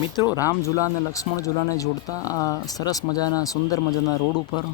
મિત્રો રામ ઝૂલા અને લક્ષ્મણ ઝૂલાને જોડતા આ સરસ મજાના સુંદર મજાના રોડ ઉપર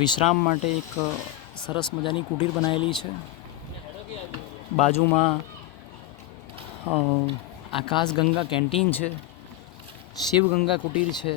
વિશ્રામ માટે એક સરસ મજાની કુટીર બનાવેલી છે. બાજુમાં આકાશગંગા કેન્ટીન છે, શિવગંગા કુટીર છે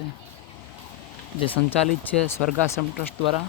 જે સંચાલિત છે સ્વર્ગાશ્રમ ટ્રસ્ટ દ્વારા.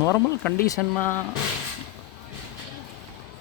નોર્મલ કન્ડિશનમાં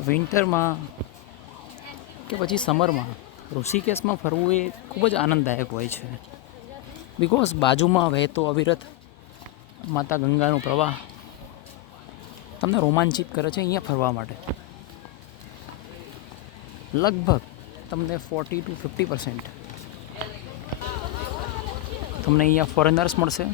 વિન્ટરમાં કે પછી સમરમાં ઋષિકેશમાં ફરવું એ ખૂબ જ આનંદદાયક હોય છે. બિકોઝ બાજુમાં વહેતો અવિરત માતા ગંગાનો પ્રવાહ તમને રોમાંચિત કરે છે. અહીંયા ફરવા માટે લગભગ તમને 40 to 50% તમને અહીંયા ફોરેનર્સ મળશે.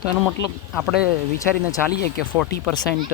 તો એનો મતલબ આપણે વિચારીને ચાલીએ કે 40%,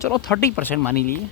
ચલો 30% માની લઈએ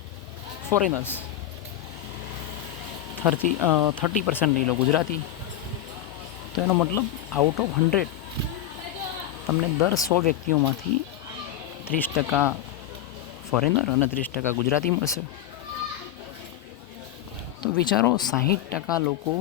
ફોરેનર્સ, 30% લઈ લો ગુજરાતી. તો એનો મતલબ આઉટ ઓફ 100 તમને દર 100 વ્યક્તિઓમાંથી 30% ફોરેનર અને 30% ગુજરાતી મળશે. તો વિચારો 60% લોકો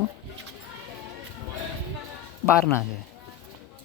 બહારના છે.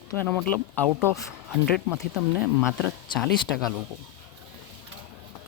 તો એનો મતલબ આઉટ ઓફ 100માંથી તમને માત્ર 40% લોકો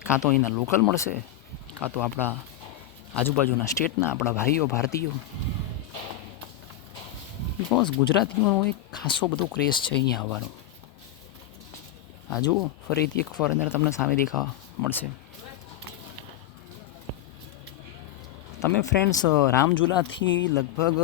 કાં તો અહીંના લોકલ મળશે, કાં તો આપણા આજુબાજુના સ્ટેટના આપણા ભાઈઓ ભારતીયો. બિકોઝ ગુજરાતીઓનો એક ખાસો બધો ક્રેઝ છે અહીંયા આવવાનો. આ જુઓ, ફરીથી એક ફોરેનર તમને સામે દેખાવા મળશે. તમે ફ્રેન્ડ્સ રામઝૂલાથી લગભગ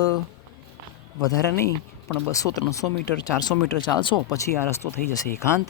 વધારે નહીં પણ 200-300 મીટર 400 મીટર ચાલશો પછી આ રસ્તો થઈ જશે એકાંત.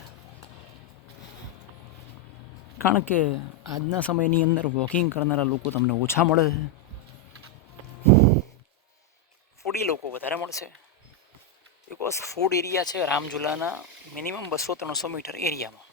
કારણ કે આજના સમયની અંદર વોકિંગ કરનારા લોકો તમને ઓછા મળે છે, ફૂડી લોકો વધારે મળશે. બિકોઝ ફૂડ એરિયા છે રામઝૂલાના મિનિમમ 200-300 મીટર એરિયામાં.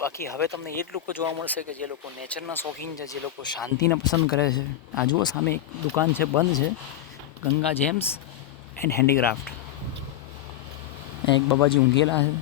બાકી હવે તમને એ જ લોકો જોવા મળશે કે જે લોકો નેચરના શોખીન છે, જે લોકો શાંતિને પસંદ કરે છે. આ જુઓ સામે એક દુકાન છે, બંધ છે, ગંગા જેમ્સ એન્ડ હેન્ડીક્રાફ્ટ. એક બાબાજી ઊંઘેલા છે.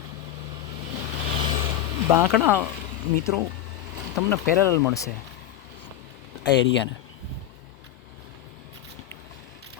બાંકડા મિત્રો તમને પેરેલલ મળશે આ એરિયાને.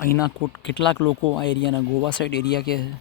અહીંના કેટલાક લોકો આ એરિયાના ગોવા સાઈડ એરિયા કહે છે,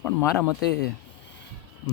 પણ મારા મતે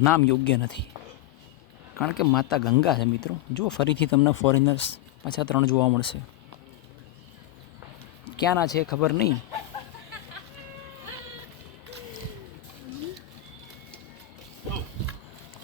નામ યોગ્ય નથી. કારણ કે માતા ગંગા છે મિત્રો. જો ફરીથી તમને ફોરેનર્સ પાછા 3 જોવા મળશે. ક્યાંના છે ખબર નહીં,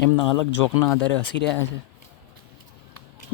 એમના અલગ જોકના આધારે હસી રહ્યા છે.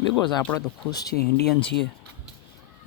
બિકોઝ આપણે તો ખુશ છીએ, ઇન્ડિયન છીએ.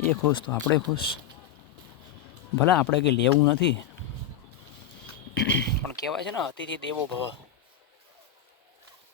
એ ખુશ તો આપણે ખુશ. ભલે આપણે કંઈ લેવું નથી, પણ કહેવાય છે ને અતિથિ દેવો ભવ.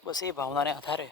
બસ એ ભાવનાને આધારે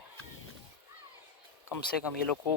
કમસે કમ એ લોકો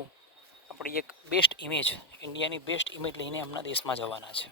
આપણી એક બેસ્ટ ઇમેજ, ઇન્ડિયાની બેસ્ટ ઇમેજ લઈને એમના દેશમાં જવાના છે.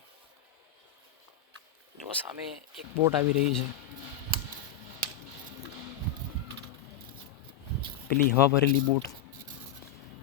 જો સામે એક બોટ આવી રહી છે, પેલી હવા ભરેલી બોટ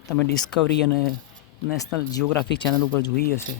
તમે ડિસ્કવરી અને નેશનલ જિયોગ્રાફિક ચેનલ ઉપર જોઈ હશે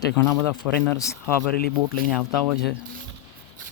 કે ઘણા બધા ફોરેનર્સ હવા ભરેલી બોટ લઈને આવતા હોય છે.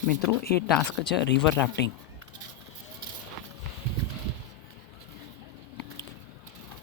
મિત્રો એ ટાસ્ક છે રિવર રાફ્ટિંગ.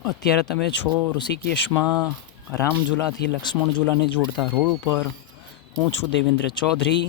અત્યારે તમે છો ઋષિકેશમાં રામઝૂલાથી લક્ષ્મણ ઝૂલાને જોડતા રોડ ઉપર. હું છું દેવેન્દ્ર ચૌધરી.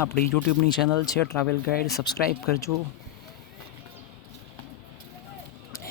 આપણી યુટ્યુબની ચેનલ છે ટ્રાવેલ ગાઈડ, સબસ્ક્રાઈબ કરજો,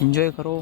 એન્જોય કરો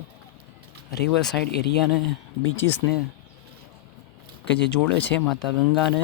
રિવર સાઈડ એરિયાને, બીચીસને કે જે જોડે છે માતા ગંગાને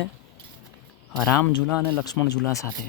રામઝૂલા અને લક્ષ્મણ ઝૂલા સાથે.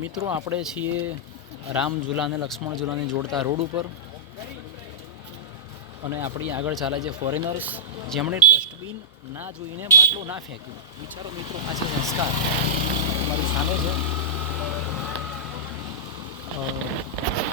મિત્રો આપણે છીએ રામઝૂલા અને લક્ષ્મણ ઝૂલાને જોડતા રોડ ઉપર, અને આપણી આગળ ચાલે છે ફોરેનર્સ જેમણે ડસ્ટબિન ના જોઈને બાટલો ના ફેંક્યો. વિચારો મિત્રો, આ છે સંસ્કાર. મારી સામે છે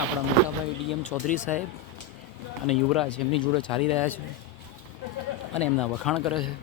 આપણા મોટાભાઈ ડીએમ ચૌધરી સાહેબ અને યુવરાજ એમની જોડે ચાલી રહ્યા છે અને એમના વખાણ કરે છે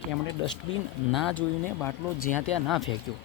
કે એમણે ડસ્ટબિન ના જોઈને બાટલો જ્યાં ત્યાં ના ફેંક્યો.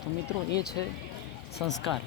તો મિત્રો એ છે સંસ્કાર,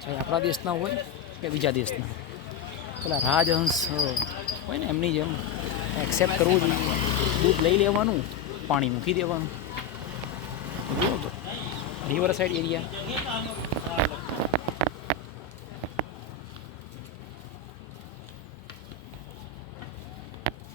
ચાહે આપણા દેશના હોય કે બીજા દેશના. પેલા રાજહંસ હોય ને એમની જેમ એક્સેપ્ટ કરવું જોઈએ. દૂધ લઈ લેવાનું, પાણી મૂકી દેવાનું. River side area.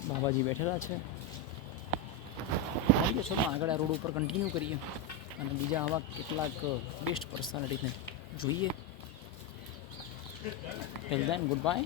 બાબાજી બેઠેલા છે. ચાલીએ ચલો આગળ આ રોડ ઉપર કન્ટિન્યુ કરીએ અને બીજા આવા કેટલાક બેસ્ટ પર્સનાલિટીને જોઈએ. Till then good bye.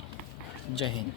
જય હિન્દ.